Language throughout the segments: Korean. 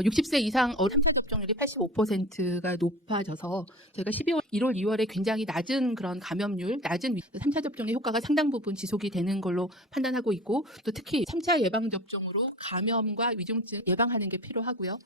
60세 이상 3차 접종률이 85%가 높아져서 저희가 12월, 1월, 2월에 굉장히 낮은 그런 감염률, 낮은 3차 접종의 효과가 상당 부분 지속이 되는 걸로 판단하고 있고, 또 특히 3차 예방 접종으로 감염과 위중증 예방하는 게 필요하고요.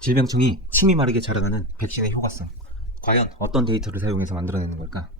질병청이 침이 마르게 자랑하는 백신의 효과성, 과연 어떤 데이터를 사용해서 만들어내는 걸까?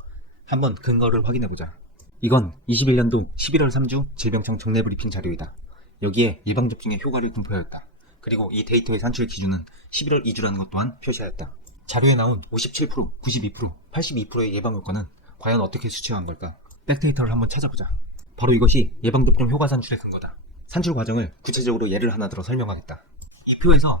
한번 근거를 확인해보자. 이건 21년도 11월 3주 질병청 정례 브리핑 자료이다. 여기에 예방접종의 효과를 분포하였다. 그리고 이 데이터의 산출 기준은 11월 2주라는 것 또한 표시하였다. 자료에 나온 57%, 92%, 82%의 예방효과는 과연 어떻게 수치한 걸까? 백데이터를 한번 찾아보자. 바로 이것이 예방접종 효과 산출의 근거다. 산출 과정을 구체적으로 예를 하나 들어 설명하겠다. 이 표에서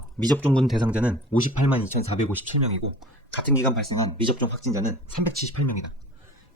미접종군 대상자는 58만 2,457명이고 같은 기간 발생한 미접종 확진자는 378명이다.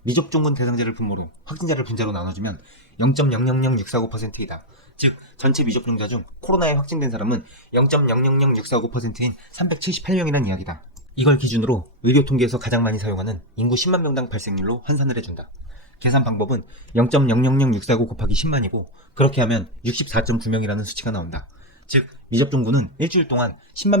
미접종군 대상자를 분모로 확진자를 분자로 나눠주면 0.000649%이다. 즉 전체 미접종자 중 코로나에 확진된 사람은 0.000649%인 378명이라는 이야기다. 이걸 기준으로 의료통계에서 가장 많이 사용하는 인구 10만 명당 발생률로 환산을 해준다. 계산 방법은 0.000649 곱하기 10만이고 그렇게 하면 64.9명이라는 수치가 나온다. 즉 미접종군은 일주일 동안 10만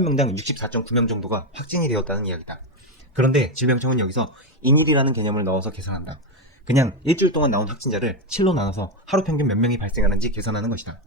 명당 64.9명 정도가 확진이 되었다는 이야기다. 그런데 질병청은 여기서 인율이라는 개념을 넣어서 계산한다. 그냥 일주일 동안 나온 확진자를 7로 나눠서 하루 평균 몇 명이 발생하는지 계산하는 것이다.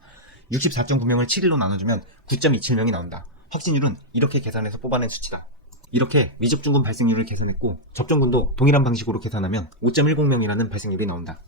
64.9명을 7일로 나눠주면 9.27명이 나온다. 확진율은 이렇게 계산해서 뽑아낸 수치다. 이렇게 미접종군 발생률을 계산했고 접종군도 동일한 방식으로 계산하면 5.10명이라는 발생률이 나온다.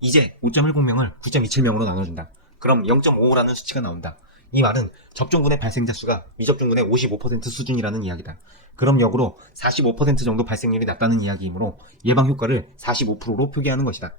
이제 5.10명을 9.27명으로 나눠준다. 그럼 0.55라는 수치가 나온다. 이 말은 접종군의 발생자 수가 미접종군의 55% 수준이라는 이야기다. 그럼 역으로 45% 정도 발생률이 낮다는 이야기이므로 예방효과를 45%로 표기하는 것이다.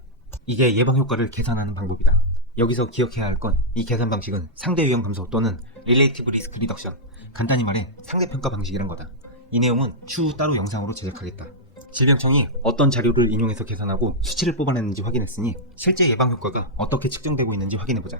이게 예방효과를 계산하는 방법이다. 여기서 기억해야 할 건 이 계산 방식은 상대 위험 감소 또는 Relative Risk Reduction, 간단히 말해 상대평가 방식이란 거다. 이 내용은 추후 따로 영상으로 제작하겠다. 질병청이 어떤 자료를 인용해서 계산하고 수치를 뽑아냈는지 확인했으니 실제 예방효과가 어떻게 측정되고 있는지 확인해보자.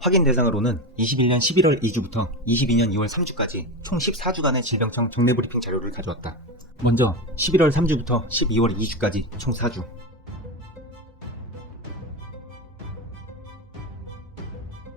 확인 대상으로는 21년 11월 2주부터 22년 2월 3주까지 총 14주간의 질병청 정례 브리핑 자료를 가져왔다. 먼저 11월 3주부터 12월 2주까지 총 4주.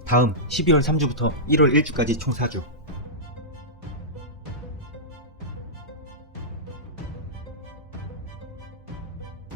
다음 12월 3주부터 1월 1주까지 총 4주.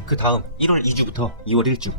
그 다음 1월 2주부터 2월 1주.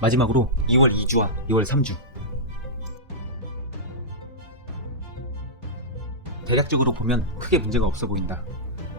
마지막으로 2월 2주와 2월 3주. 대략적으로 보면 크게 문제가 없어 보인다.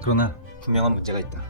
그러나 분명한 문제가 있다.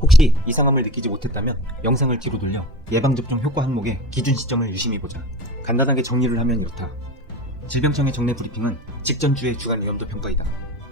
혹시 이상함을 느끼지 못했다면 영상을 뒤로 돌려 예방접종 효과 항목의 기준 시점을 유심히 보자. 간단하게 정리를 하면 이렇다. 질병청의 정례 브리핑은 직전주의 주간 위험도 평가이다.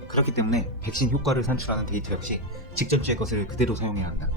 그렇기 때문에 백신 효과를 산출하는 데이터 역시 직전주의 것을 그대로 사용해야 한다.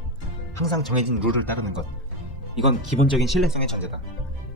항상 정해진 룰을 따르는 것. 이건 기본적인 신뢰성의 전제다.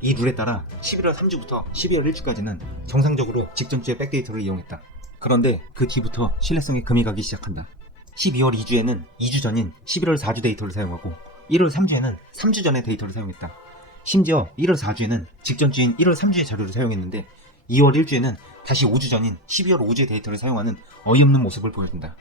이 룰에 따라 11월 3주부터 12월 1주까지는 정상적으로 직전주의 백데이터를 이용했다. 그런데 그 뒤부터 신뢰성에 금이 가기 시작한다. 12월 2주에는 2주 전인 11월 4주 데이터를 사용하고 1월 3주에는 3주 전의 데이터를 사용했다. 심지어 1월 4주에는 직전주인 1월 3주의 자료를 사용했는데 2월 1주에는 다시 5주 전인 12월 5주의 데이터를 사용하는 어이없는 모습을 보여준다.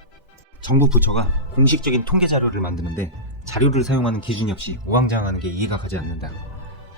정부 부처가 공식적인 통계 자료를 만드는데 자료를 사용하는 기준이 없이 우왕좌왕하는 게 이해가 가지 않는다.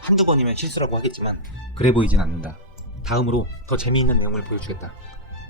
한두 번이면 실수라고 하겠지만 그래 보이진 않는다. 다음으로 더 재미있는 내용을 보여주겠다.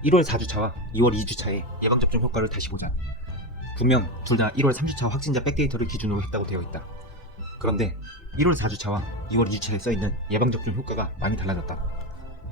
1월 4주차와 2월 2주차의 예방접종 효과를 다시 보자. 분명 둘 다 1월 3주차 확진자 백데이터를 기준으로 했다고 되어 있다. 그런데 1월 4주차와 2월 2주차에 써있는 예방접종 효과가 많이 달라졌다.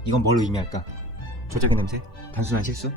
이건 뭘 의미할까? 조작의 냄새? 단순한 실수?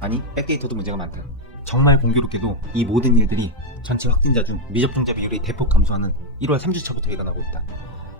아니, 백데이터도 문제가 많다. 정말 공교롭게도 이 모든 일들이 전체 확진자 중 미접종자 비율이 대폭 감소하는 1월 3주차부터 일어나고 있다.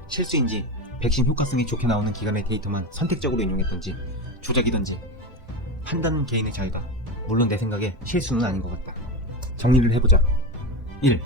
실수인지 백신 효과성이 좋게 나오는 기간의 데이터만 선택적으로 인용했던지 조작이던지 판단은 개인의 자유다. 물론 내 생각에 실수는 아닌 것 같다. 정리를 해보자. 1.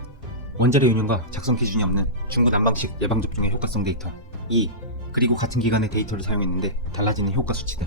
원자료 인용과 작성 기준이 없는 중구난방식 예방접종의 효과성 데이터. 2. 그리고 같은 기간의 데이터를 사용했는데 달라지는 효과 수치들.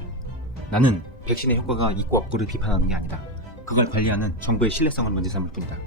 나는 백신의 효과가 있고 없고를 비판하는 게 아니다. 그걸 관리하는 정부의 신뢰성을 문제 삼을 뿐이다.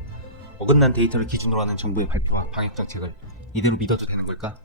어긋난 데이터를 기준으로 하는 정부의 발표와 방역 정책을 이대로 믿어도 되는 걸까?